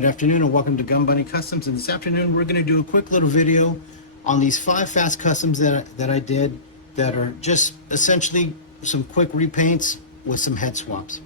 Good afternoon and welcome to Gun Bunny Customs. And this afternoon we're going to do a quick little video on these 5 fast customs that I did that are just essentially some quick repaints with some head swaps.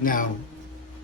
Now,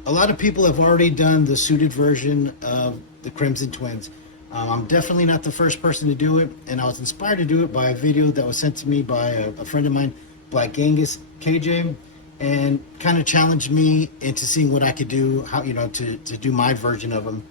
a lot of people have already done the suited version of the Crimson Twins. I'm definitely not the first person to do it, and I was inspired to do it by a video that was sent to me by a friend of mine, Black Genghis KJ, and kind of challenged me into seeing what I could do, how to do my version of them.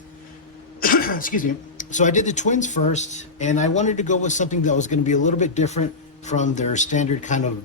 Excuse me. So I did the twins first, and I wanted to go with something that was going to be a little bit different from their standard kind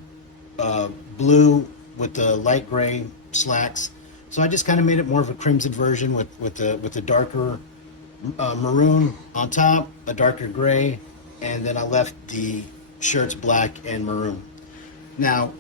of blue with the light gray slacks. So I just kind of made it more of a crimson version with the darker maroon on top, a darker gray, and then I left the shirts black and maroon. Now,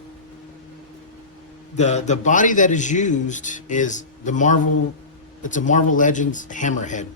the body that is used is it's a Marvel Legends Hammerhead.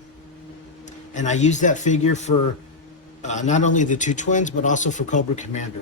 And I used that figure for not only the 2 twins, but also for Cobra Commander.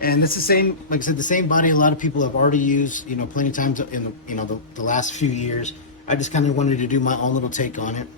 And it's the same, like I said, the same body a lot of people have already used, plenty of times in the last few years. I just kind of wanted to do my own little take on it.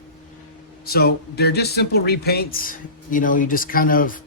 So they're just simple repaints. You just kind of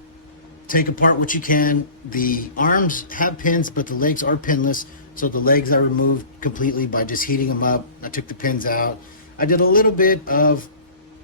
take apart what you can. The arms have pins, but the legs are pinless. So the legs I removed completely by just heating them up. I took the pins out. I did a little bit of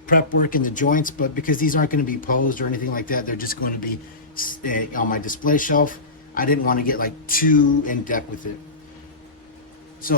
prep work in the joints, but because these aren't going to be posed or anything like that, they're just going to be on my display shelf. I didn't want to get like too in depth with it. So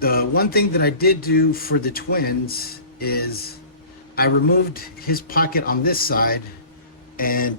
the one thing that I did do for the twins is I removed his pocket on this side, and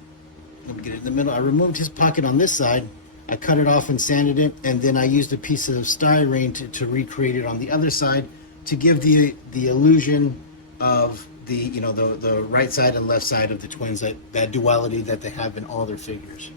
let me get it in the middle. I removed his pocket on this side. I cut it off and sanded it, and then I used a piece of styrene to recreate it on the other side to give the illusion of the right side and left side of the twins, that duality that they have in all their figures.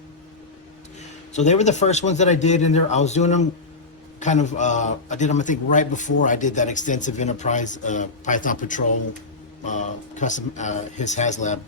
So they were the first ones that I did, and I was doing them kind of, I did them I think right before I did that extensive Enterprise Python Patrol custom, his HasLab.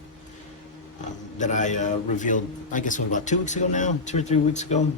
That I revealed, I guess, about 2 weeks ago now, 2 or 3 weeks ago.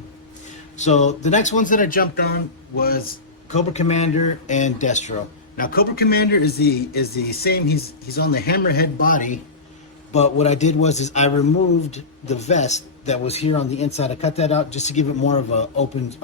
So the next ones that I jumped on was Cobra Commander and Destro. Now Cobra Commander is the same. He's on the hammerhead body, but what I did was I removed the vest that was here on the inside. I cut that out just to give it more of a open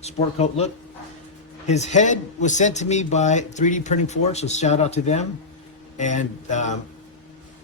sport coat look. His head was sent to me by 3D Printing Forge, so shout out to them. And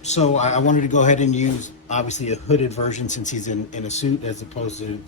so I wanted to go ahead and use, obviously, a hooded version since he's in a suit as opposed to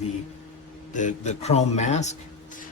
the chrome mask.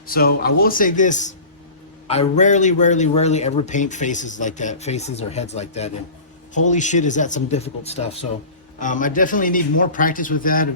So I will say this, I rarely ever paint faces like that, faces or heads like that. And holy shit, is that some difficult stuff. So I definitely need more practice with that.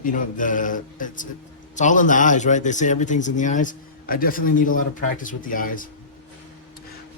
It's all in the eyes, right? They say everything's in the eyes. I definitely need a lot of practice with the eyes.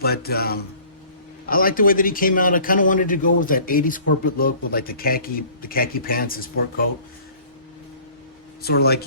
But I like the way that he came out. I kind of wanted to go with that 80s corporate look with like the khaki pants and sport coat. Sort of like,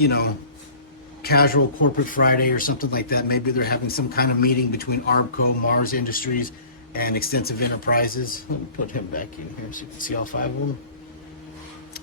casual corporate Friday or something like that. Maybe they're having some kind of meeting between Arbco, Mars Industries, and Extensive Enterprises. Let me put him back in here so you can see all 5 of them.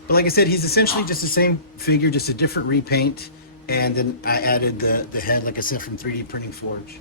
But like I said, he's essentially just the same figure, just a different repaint. And then I added the head, like I said, from 3D Printing Forge.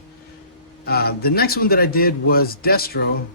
The next one that I did was Destro,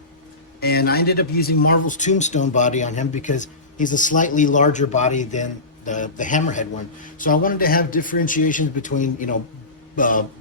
and I ended up using Marvel's Tombstone body on him because he's a slightly larger body than the Hammerhead one. So I wanted to have differentiations between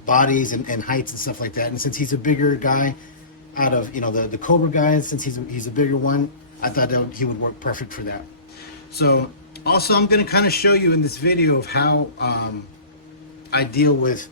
bodies and heights and stuff like that. And since he's a bigger guy out of the Cobra guys, since he's a bigger one, I thought that he would work perfect for that. So also I'm going to kind of show you in this video of how I deal with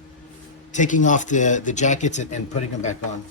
taking off the jackets and putting them back on.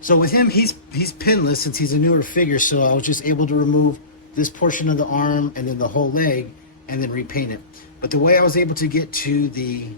So with him, he's pinless since he's a newer figure, so I was just able to remove this portion of the arm and then the whole leg and then repaint it. But the way I was able to get to be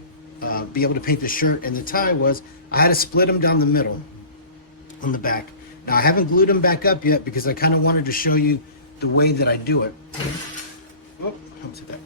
able to paint the shirt and the tie was I had to split them down the middle on the back. Now I haven't glued them back up yet because I kind of wanted to show you the way that I do it. Oh, how's that?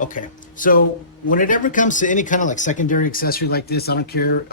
Okay, so when it ever comes to any kind of like secondary accessory like this, I don't care,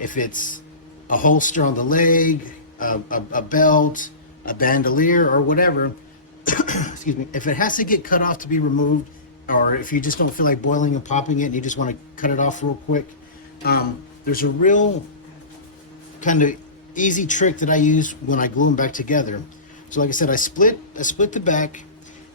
if it's a holster on the leg, a belt, a bandolier, or whatever. Excuse me. If it has to get cut off to be removed, or if you just don't feel like boiling and popping it and you just want to cut it off real quick, there's a real kind of easy trick that I use when I glue them back together. So like I said, I split the back,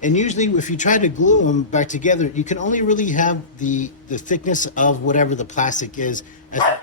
and usually if you try to glue them back together, you can only really have the thickness of whatever the plastic is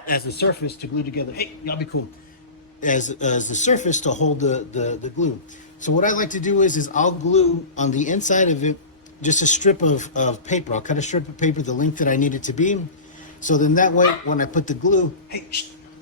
as the surface to glue together. Hey, y'all be cool. As the surface to hold the glue. So what I like to do is I'll glue on the inside of it just a strip of paper. I'll cut a strip of paper the length that I need it to be. So then that way, when I put the glue,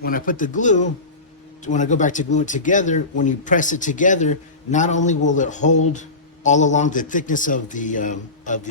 when I go back to glue it together, when you press it together, not only will it hold all along the thickness of the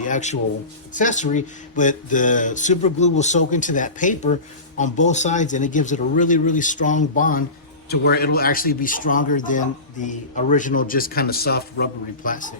actual accessory, but the super glue will soak into that paper on both sides, and it gives it a really, really strong bond to where it'll actually be stronger than the original just kind of soft rubbery plastic.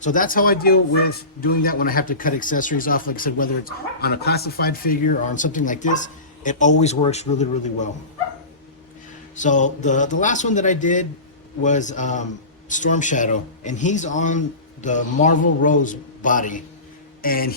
So that's how I deal with doing that when I have to cut accessories off. Like I said, whether it's on a classified figure or on something like this, it always works really, really well. So the last one that I did was Storm Shadow, and he's on the Marvel Rose body, and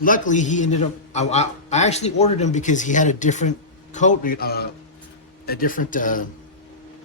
luckily he ended up, I actually ordered him because he had a different coat,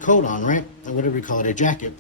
coat on, right? Or whatever you call it, a jacket.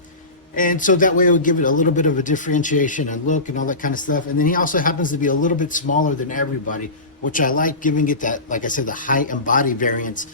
And so that way it would give it a little bit of a differentiation and look and all that kind of stuff. And then he also happens to be a little bit smaller than everybody, which I like, giving it that, like I said, the height and body variance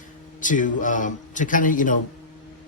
to kind of, you know,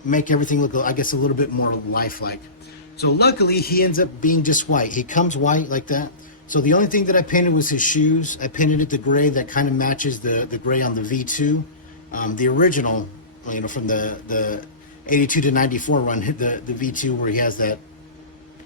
make everything look, I guess, a little bit more lifelike. So luckily he ends up being just white. He comes white like that. So the only thing that I painted was his shoes. I painted it the gray that kind of matches the gray on the V2. The original, you know, from the 82 to 94 run, the V2, where he has that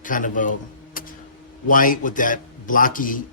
kind of a white with that blocky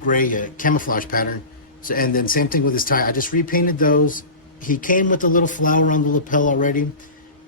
gray camouflage pattern. So, and then same thing with his tie. I just repainted those. He came with a little flower on the lapel already,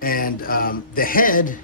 and the head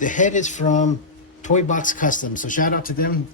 is from Toy Box Custom. So shout out to them.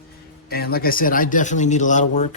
And like I said, I definitely need a lot of work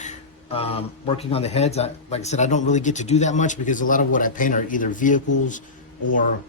working on the heads. Like I said, I don't really get to do that much because a lot of what I paint are either vehicles or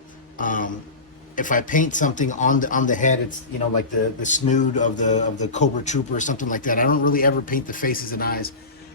if I paint something on the head, it's, you know, like the snood of the Cobra Trooper or something like that. I don't really ever paint the faces and eyes,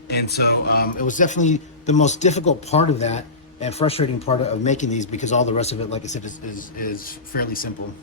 and so it was definitely the most difficult part of that and frustrating part of making these, because all the rest of it, like I said, is fairly simple.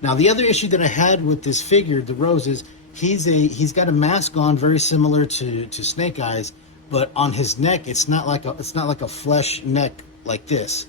Now the other issue that I had with this figure, the Rose, is he's got a mask on very similar to Snake Eyes, but on his neck it's not like a flesh neck like this.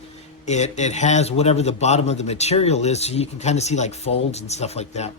It has whatever the bottom of the material is, so you can kind of see like folds and stuff like that.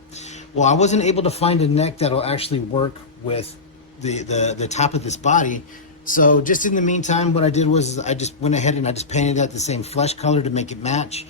Well, I wasn't able to find a neck that'll actually work with the top of this body. So just in the meantime, what I did was I just went ahead and I just painted that the same flesh color to make it match.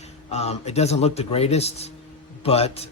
It doesn't look the greatest, but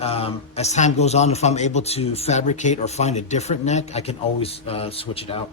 as time goes on, if I'm able to fabricate or find a different neck, I can always switch it out.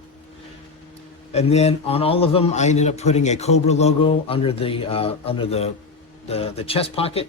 And then on all of them, I ended up putting a Cobra logo under the chest pocket,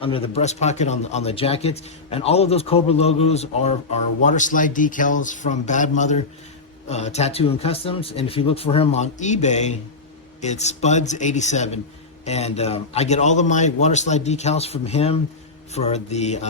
under the breast pocket on the jackets. And all of those Cobra logos are water slide decals from Bad Mother Tattoo and Customs. And if you look for him on eBay, it's Spuds87. And I get all of my water slide decals from him for the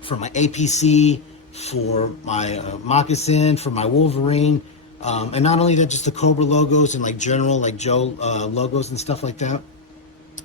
for my APC, for my moccasin, for my Wolverine. And not only that, just the Cobra logos and like general, like Joe logos and stuff like that.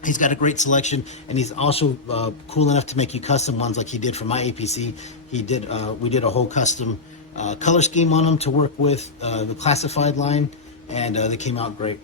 He's got a great selection, and he's also cool enough to make you custom ones like he did for my APC. We did a whole custom color scheme on them to work with the classified line, and they came out great.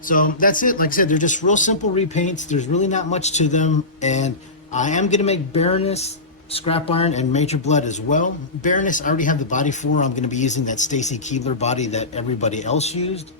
So that's it. Like I said, they're just real simple repaints. There's really not much to them, and I am going to make Baroness, Scrap Iron, and Major Blood as well. Baroness, I already have the body for. I'm going to be using that Stacy Keebler body that everybody else used,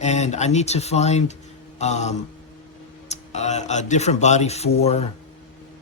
and I need to find a different body for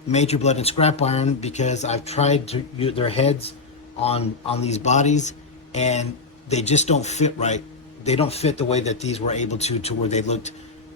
Major Blood and Scrap Iron, because I've tried to use their heads on these bodies, and they just don't fit right. They don't fit the way that these were able to where they looked,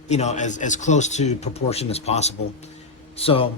you know, as close to proportion as possible. So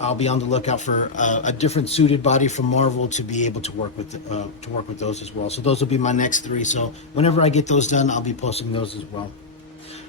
I'll be on the lookout for a different suited body from Marvel to be able to work with those as well. So those will be my next 3. So whenever I get those done, I'll be posting those as well.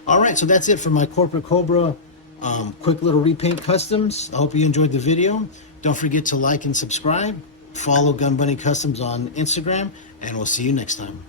All right, so that's it for my Corporate Cobra quick little repaint customs. I hope you enjoyed the video. Don't forget to like and subscribe. Follow Gun Bunny Customs on Instagram, and we'll see you next time.